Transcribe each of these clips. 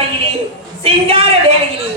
ஜோடியிலே சிங்கார வேலையிலே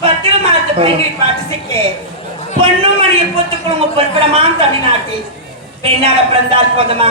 பத்திரமாத்து பைகளை பாட்டு சிக்க பொண்ணும் மணியை பூத்துக்குழுங்க பொற்படமாம் தமிழ்நாட்டில் பெண்ணாக பிறந்தால் போதுமா?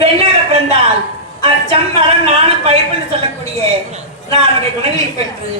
பெண்ணாக பிறந்தால் அச்சம் மரம் நானும் பயிர்ப்புன்னு சொல்லக்கூடிய நானுடைய குணங்களை பெற்று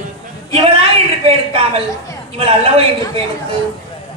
இவளா என்று பெயர்க்காமல் இவள் அல்லவோ என்று பெயர்த்து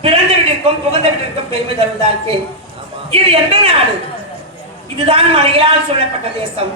பிறந்த வீட்டிற்கும் புகுந்த வீட்டிற்கும் பெருமை தருவதால் பெண். இது எந்த நாடு? இதுதான் மலைகளால் சூழப்பட்ட தேசம்.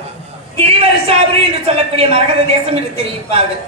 கிரிவரிசாபுரி என்று சொல்லக்கூடிய மரகத தேசம் என்று தெரிவிப்பார்கள்.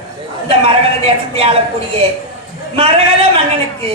இந்த மரகத தேசத்தை ஆளக்கூடிய மரகத மன்னனுக்கு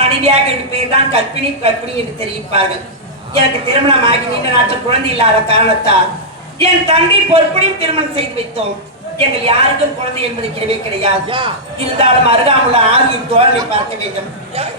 மனைவியாக என்று பெயர் தான் கற்பிணி கற்பிணி என்று தெரிவிப்பார்கள். எனக்கு திருமணமாகி நீண்ட நாட்கள் குழந்தை இல்லாத காரணத்தால் என் தங்கை பொறுப்படியும் திருமணம் செய்து வைத்தோம். எங்கள் யாருக்கும் குழந்தை என்பது கிடையவே கிடையாது. இருந்தாலும் அருகாமுள்ள ஆவியின் தோழனை பார்க்க வேண்டும்,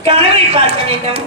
கனவை பார்க்க வேண்டும்.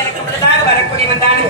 எனக்கு முன்னதாக வரக்கூடியவன் தானே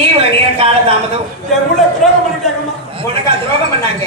இவ்வளவு நேரம் கால தாமதம். உனக்கு துரோகம் பண்ணாங்க.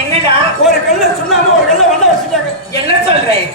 என்னடா ஒரு கல்ல சொன்னாம ஒரு கல்ல வண்ண வச்சுட்டாங்க. என்ன சொல்றேன்?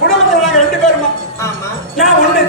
குடும்பத்துல நாங்க 2 பேருமா. ஆமா, நான் ஒண்ணு,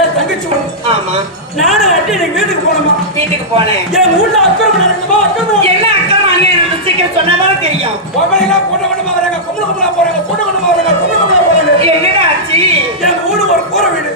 என் தங்கச்சி ஒண்ணு. ஆமா, நானும் அட்டி நீங்க வீட்டுக்கு போனோமா? வீட்டுக்கு போனேன். என் ஊர்ல அக்கிரமம் நடக்குமா? அக்கிரமம் என்ன அக்கிரமம்? என்ன சீக்கிரம் சொன்னாதான் தெரியும். பொம்பளைலாம் கூட்ட கூட்டமா வராங்க, கும்பல கும்பலா போறாங்க, கூட்ட கூட்டமா வராங்க, கும்பல கும்பலா போறாங்க. என்னடா ஆச்சு? என் ஊரு ஒரு கூரை வீடு,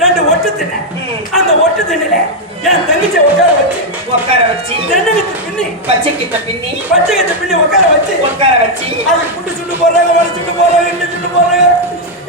2 ஒட்டு திண்ணை. அந்த ஒட்டு திண்ணையில என் தங்கச்சியை உட்கார வச்சு தென்னகத்தை பின்னி பச்சைக்கிட்ட பின்னி உட்கார வச்சு அது குண்டு சுட்டு போடுறாங்க, வலை சுட்டு போடுறாங்க, இண்டு சுட்டு போடுறாங்க,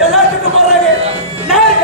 எல்லாம் சுட்டு போடுறாங்க. நான்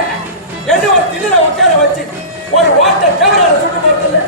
என்ன ஒரு திண்ணில உட்கார வச்சு ஒரு வாட்டை கேமரால சுட்டு போடுறது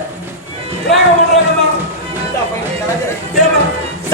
தியாகம் பண்றாங்கம்மா.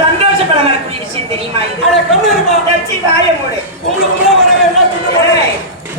சந்தோஷப்பட வரக்கூடிய விஷயம் தெரியுமா? இது அட கண்ணு இருமா, கட்சி வாய மூடு. உங்களுக்கு வராங்க, எல்லாம் சுட்டு போடுறாங்க.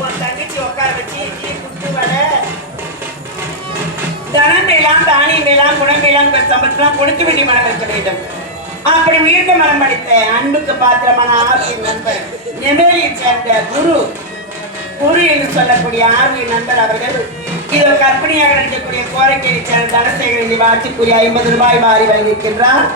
உன் தங்கச்சி உட்கார வச்சு நீ குட்டு வர தனம் மேலாம் தானியம் மேலாம் குணம் மேலாம் சம்பத்துலாம் கொடுக்க வேண்டிய மனம் இருக்க வேண்டும். அப்படி உயர்ந்த மனம் அளித்த அன்புக்கு பாத்திரமான ஆர்வியின் நண்பர் நெமேலியை சேர்ந்த குரு என்று சொல்லக்கூடிய ஆர்வியின் நண்பர் அவர்கள் இதோ கற்பனையாக நடிக்கக்கூடிய கோரிக்கையை சேர்ந்த தனசேகரனை வாழ்த்து கூறி 50 ரூபாய் மாறி வழங்கியிருக்கின்றார்.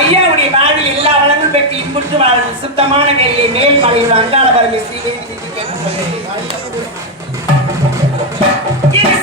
ஐயாவுடைய வாழ்வில் எல்லா வளங்களும் பெற்று இன்புற்று வாழ்ந்து சுத்தமான வேலையை மேல் மலையுள்ள அங்காள பரமி ஸ்ரீவேதி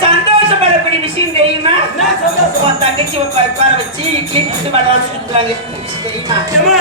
சந்தோஷப்படக்கூடிய விஷயம் தெரியுமா? தங்கச்சி உட்கார வச்சு இட்லி சுட்டு வடை சுட்டுறாங்க தெரியுமா?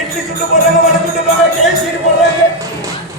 இட்லி சுட்டு போடுறாங்க, வடை சுட்டு போடுறாங்க, கேசரி போடுறாங்க,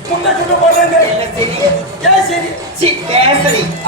முட்டை சுட்டு போடுறாங்க. கேசரி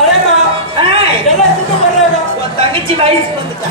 அடேமா எல்லாம் சுட்டு போடுறாங்க. உன் தங்கச்சி வயசுக்கு வந்துட்டா.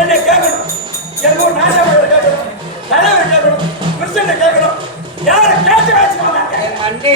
என்ன கேட்கணும்? எங்க ஊர் நாசாமலை கேட்கணும், தலைவர் கேட்கணும், கிருஷ்ணனை கேட்கணும். யாரும் கேட்டு வச்சுக்கோங்க. மண்டே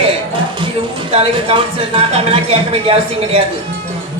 இது ஊர் தலைவர் கவுன்சிலர் நாட்டாமெல்லாம் கேட்க வேண்டிய அவசியம் கிடையாது.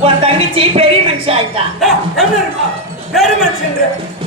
உன் தங்கச்சி பெரிய மனுஷன் ஆயிட்டா. பெரிய மனுஷன்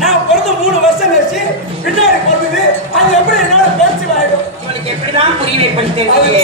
நான் பிறந்த 3 வருஷம் கழிச்சு பின்னாடி பிறந்தது. அது எப்படி என்னால பேச்சு ஆயிடும்? உங்களுக்கு எப்படிதான் புரிய வைப்பது தெரியல.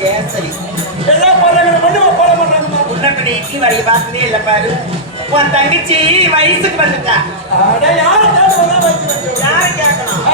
கேசரி எல்லாம் போடுறாங்க, மண்ணுவா போட மாட்டாங்கம்மா. உன்னக்கடை இட்லி வரைய பார்த்ததே இல்லை பாரு. உன் தங்கச்சி வயசுக்கு வந்துட்டா. யாரை கேட்கணும்?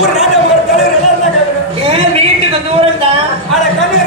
ஊர் நாட்டு தலைவர் எல்லாரும் தான் கேட்கணும். ஏன் வீட்டுக்கு தூரம் தான்? அட கம்மியா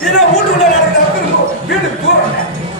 இதெல்லாம் வீட்டுக்குள்ள நடக்குது, வீட்டுக்கு தூரம்.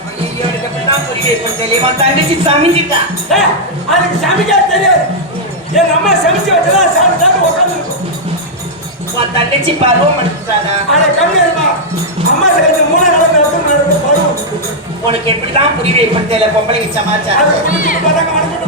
ஐயோ எனக்கு அப்படிதான் புரிய வைப்பது தெரியல. உன் தங்கச்சி சமைஞ்சிட்டா. அதுக்கு சமைக்க தெரியாது. என் அம்மா சமைச்சு வச்சுதான் சாப்பிட்டு உட்காந்துருக்கும். உன் தங்கச்சி பருவம் எடுத்துட்டாடா. அட கம்மியா அம்மா சமைச்சு 3 நாளைக்கு பருவம். உனக்கு எப்படிதான் புரிய வைப்பது தெரியல. பொம்பளைக்கு சமாச்சாரம்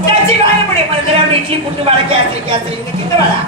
கட்சி வாய முடியும். இட்லி புட்டு வடை கேசரி இங்க கிட்ட வாடா.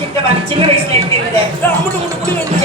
கிட்ட வாடி. சின்ன வயசுல எப்படி இருந்த?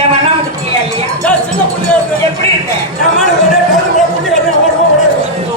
என் மண்ணா வந்து புள்ளியா இல்லையா? எப்படி இருந்த?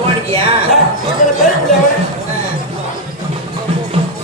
ஓடுவியா?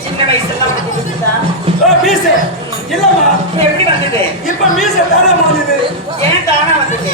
சின்ன வயசுலாம் இல்லம்மா எப்படி வந்தது? இப்ப மீச தானா வந்தது. ஏன் தானா வந்தது?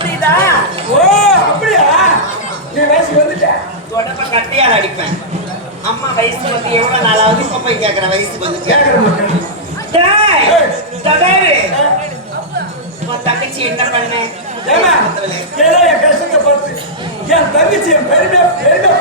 புரியுதா? ஓ அப்படியா? நீ வயசு வந்துட்ட. உடம்ப கட்டையால் அடிப்பேன். அம்மா வயசு வந்து எவ்வளவு நாளாவது இப்ப போய் கேட்கிற வயசுக்கு வந்து தங்கச்சி என்ன பண்ண? என் கஷ்டத்தை பார்த்து என் தங்கச்சி என் பெருமை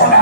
போனா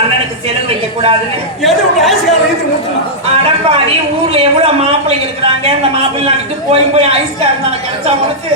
அண்ணனுக்கு செலவு வைக்க கூடாதுன்னு அடப்பாடி ஊர்ல எவ்வளவு மாப்பிள்ளைங்க இருக்கிறாங்க. அந்த மாப்பிள்ளை விட்டு போய் ஐஸ்காரன் கிடைச்சா உனக்கு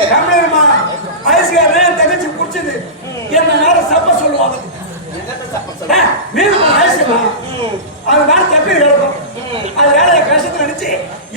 ஐஸ்காரனே தங்கச்சி குடிச்சது என்ன நேரம் சப்ப சொல்லுவாங்க மீன் ஐஸ்மா அது மேல தப்பி கிடக்கும் அது வேலையை கஷ்டத்தை நினைச்சு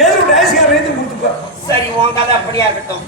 எதிர்ப்பு ஐஸ்காரன் எழுதி கொடுத்துப்பார். சரி உன் கதை அப்படியா இருக்கட்டும்.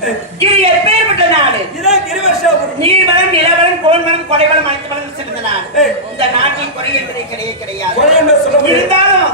இது எப்பேற்பட்ட நாடு? இதான் கிருவர்ஷாபுரம். நீர்வளம் நிலவளம் கோல்வளம் கொடைவளம் அனைத்து வளம் சிறந்த நாடு. இந்த நாட்டில் குறை என்பதை கிடையாது. இருந்தாலும்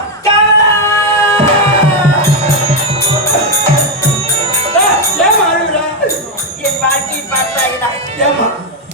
என் வாழ்க்கையை பார்த்தாயிடா.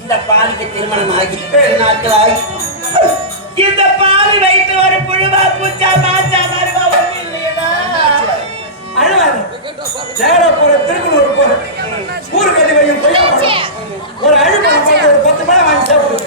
இந்த பாலிக்கு திருமணம் ஆகி நாட்கள் ஆகி இந்த பாலி வைத்து ஒரு புழுவா பூச்சா மாச்சா மருவா ஒண்ணு இல்லையடா. அழுவாரு நேரா போற திருக்குறள் போற ஊரு கட்டி வைக்கும் கொய்யா ஒரு அழுவா ஒரு 10 பழம் வாங்கி சாப்பிடு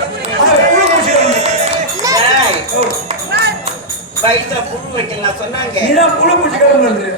புழு பூச்சி வயிற்றுல புழு வைக்கலாம் சொன்னாங்க. இதான் புழு பூச்சி கிடந்து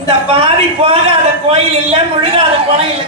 இந்த பாவி போகாத கோயில் இல்ல முழுகாத குளம் இல்ல.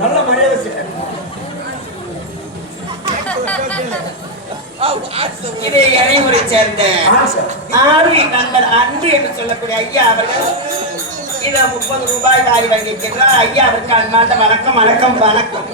நல்ல மரியாதை இதை இறைமுறை சேர்ந்த ஆர்வி நண்பர் அன்பு என்று சொல்லக்கூடிய ஐயா அவர்கள் இதை 30 ரூபாய் வாரி வாங்கியிருக்கிறார். ஐயா அவருக்கு அன்பார்ந்த வணக்கம் வணக்கம் வணக்கம்.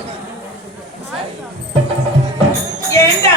ஏண்டா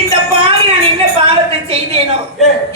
இந்த பாவி நான் என்ன பாவத்தை செய்தேனோ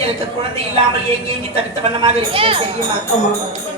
எனக்கு குழந்தை இல்லாமல் ஏங்கி தடுத்த வண்ணமாக இருக்கிறேன் தெரியுமா?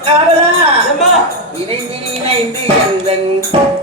காவலா இணைந்து எந்தன்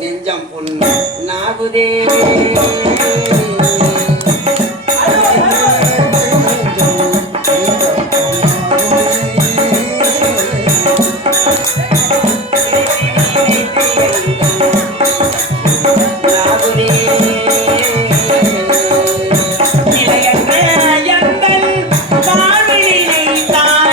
நெஞ்சம் பொண்ணு நாகுதே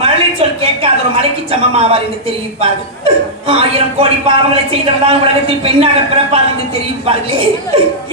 மழலை சொல் கேட்காத ஒரு மலைக்கு சமமாவார் என்று தெரிவிப்பார்கள். 1000 கோடி பாவங்களை செய்தவர்தான் உலகத்தில் பெண்ணாக பிறப்பார் என்று தெரிவிப்பார்களே.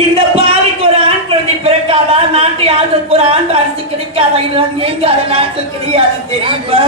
இந்த பாவிக்கு ஒரு ஆண் குழந்தை பிறக்காதா? நாட்டை ஆளுக்கு ஒரு ஆண் வாரிசு கிடைக்காதா? இதுதான் எங்காத நாட்டில் கிடையாது தெரியுமா?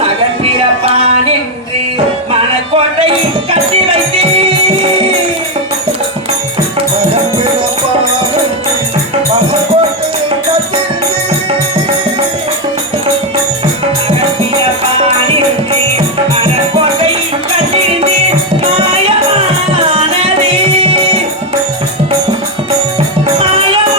மகன் பிறப்பான் என்று மனக்கோட்டை கட்டி வைத்தேன்.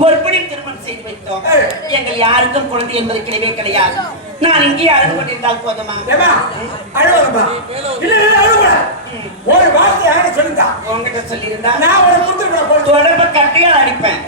பொறுப்படி திருமணம் செய்து வைத்தோம். எங்கள் யாருக்கும் குழந்தை என்பது கிடையவே கிடையாது. நான் இங்கே அழுது கொண்டிருந்தால் போதுமா? ஒரு வார்த்தை யார சொல்லுங்க. உங்ககிட்ட சொல்லியிருந்தா நான் தொடர்பு கட்டியால் அடிப்பேன்.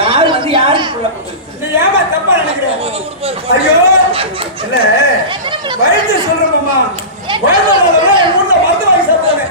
யாரு வந்து யாருக்கு நீ ஏமா தப்பா நினைக்கிறேன்? ஐயோ இல்ல வயது சொல்றோம்மா. வயது என் ஊர்ல மருந்து வாங்கி சாப்பிட்டாங்க.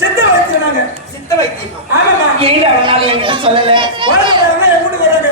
சித்த வைத்தியம் நாங்க. சித்த வைத்தியம்? ஆமாமா. ஏன் அவ்வளவு நாள் என்கிட்ட சொல்லல? வயது என் வீட்டுக்கு வராங்க.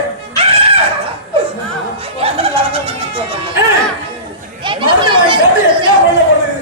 மருந்து வாங்கி சாப்பிட்டு எப்படியா கொள்ள போடுது?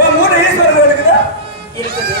உன் மூணு ஈஸ்வரர் இருக்குதா? இருக்குது.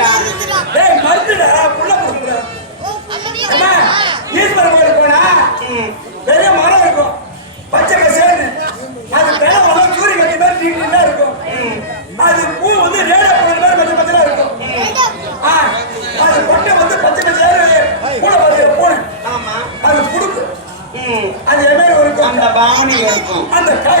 அது எவ்வளவு இருக்கும் அந்த பாவனை இருக்கும். அந்த கை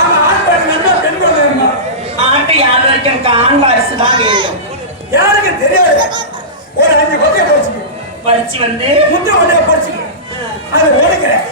ஆமா ஆண் பாரு நல்லா பெண் குழந்தை வேணுமா ஆட்டை யார் வரைக்கும் எனக்கு ஆண் வாரிசு தான் வேணும். யாருக்கு தெரியாது ஒரு 5 கொத்தையை படிச்சுக்கு பறிச்சு வந்து முட்டை கொண்டையை படிச்சுக்கு அதை ஓடிக்கிறேன்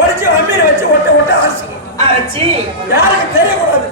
ஒடிச்சு அம்மியில வச்சு ஒட்ட ஒட்ட அரைச்சு அரைச்சி யாருக்கு தெரியக்கூடாது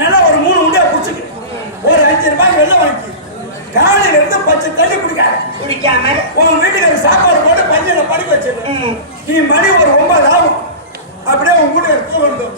நல்லா ஒரு 3 உண்டையை பிடிச்சிக்கு ஒரு 5 ரூபாய்க்கு வெள்ளம் வாங்கி காலையில இருந்து 10 தண்ணி குடிக்காம உன் வீட்டுக்கு சாப்பாடு போட்டு பஞ்சில படுக்க வச்சிரு நீ மணி ஒரு 9 ஆகும் அப்படியே உன் வீட்டுக்கு தூங்கணும்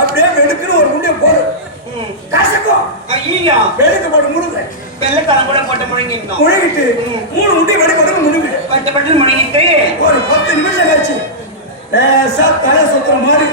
அப்படியே வெடுக்குன்னு ஒரு உண்டியை போடு கசக்கும் ஐயோ வெளுக்கு போட்டு முழுங்க வெள்ளக்காலம் கூட போட்டு முழுங்கிட்டோம். முழுங்கிட்டு 3 உண்டி வெடுக்கு முழுங்கு பட்டு பட்டு முழுங்கிட்டு ஒரு 10 நிமிஷம் கழிச்சு லேசா தலை சுத்துற மாதிரி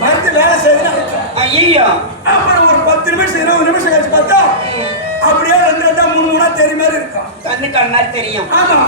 மருந்து வேலை செய்யுதுன்னு அர்த்தம். ஐயோ அப்புறம் ஒரு 10 நிமிஷம் 20 நிமிஷம் கழிச்சு பார்த்தா அப்படியே 2 3 தெரிய மாதிரி இருக்கும். கண்ணு கண்ணாடி தெரியும். ஆமா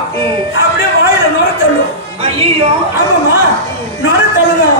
அப்படியே வாயில நுர தள்ளும். ஐயோ ஆமாமா நுர தள்ளுனா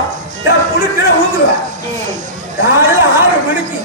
புழுக்கிற ஊதுருவேன். காலையில 6 மணிக்கு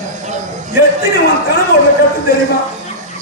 எத்தனை உன் தலைமுறை கத்து தெரியுமா?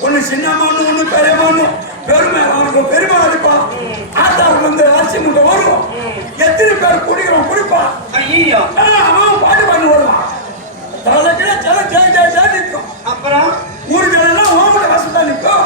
ஒண்ணு சின்னமானு ஒண்ணு பெரியமானு பெருமை அவனுக்கு பெருமை அடிப்பான். ஆத்தாவுக்கு வந்து அரிசி முட்டை வரும். எத்தனை பேர் குடிக்கிறோம் குடிப்பான். ஐயோ அவன் பாட்டு பண்ணி வருவான். தலைக்கில சில நிற்கும். அப்புறம் ஊருக்கெல்லாம் ஓமட வசதான் நிற்கும்.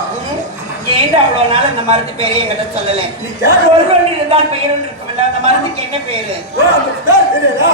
ஏன்டா அவ்வளவு நாள் இந்த மருந்து பேரு என்கிட்ட சொல்லல? நீ கேட்க ஒருவன் இருந்தால் பெயர் இருக்கும்ல, அந்த மருந்துக்கு என்ன பேரு? அந்த பேர் தெரியாதா?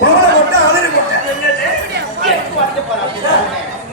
கோலை கொட்டை அலறி கொட்டை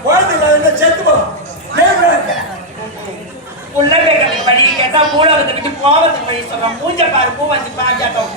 குழந்தைங்க செத்து போகும். உள்ளவே படிக்க கேட்டா மூலவத்தை விட்டு போவதுக்கு வழி சொல்றோம். மூஞ்ச பாரு பூ வந்து பாஜாட்டம்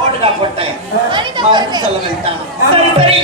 ஓடுதா போட்டேன் மருந்து சொல்ல வேண்டாம். சரி சரி